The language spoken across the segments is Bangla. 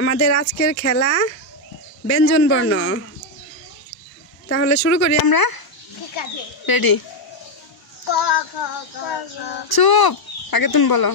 আমাদের আজকের খেলা ব্যঞ্জন বর্ণ। তাহলে শুরু করি আমরা। রেডি? চুপ, আগে তুমি বলো।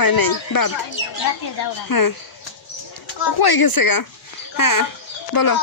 হয় নাই, বাদ। হ্যাঁ, কই গেছে গা? হ্যাঁ বলো।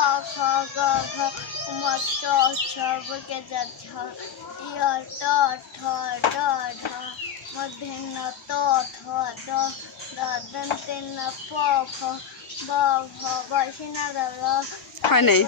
হয় নাই,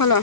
বলো।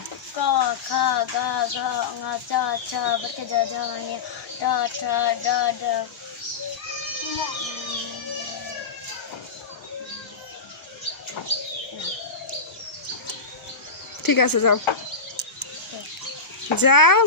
ঠিক আছে, যাও যাও,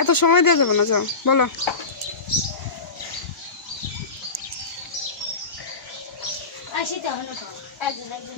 এত সময় দেওয়া যাবে না, যাও বলো।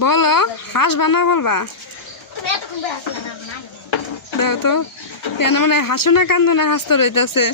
বলো, হাসবা না বলবা? দেখো তো কেন, মানে হাসো না কান্দো না, হাসতে রইতেছে।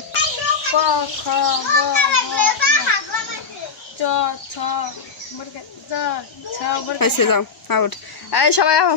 যাও আউট। এই সবাই আও।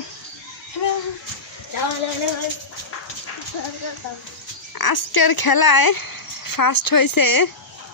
আজকের খেলায় ফার্স্ট হয়েছে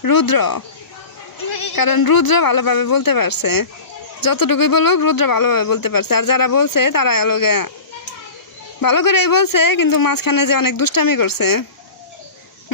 রুদ্র, কারণ রুদ্র ভালোভাবে বলতে পারছে। যতটুকুই বলুক রুদ্র ভালোভাবে বলতে পারছে, আর যারা বলছে তারা এলোগে ভালো করেই বলছে, কিন্তু মাঝখানে যে অনেক দুষ্টামি করছে,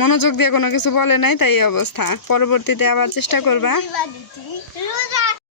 মনোযোগ দিয়ে কোনো কিছু বলে নাই, তাই এই অবস্থা। পরবর্তীতে আবার চেষ্টা করবা।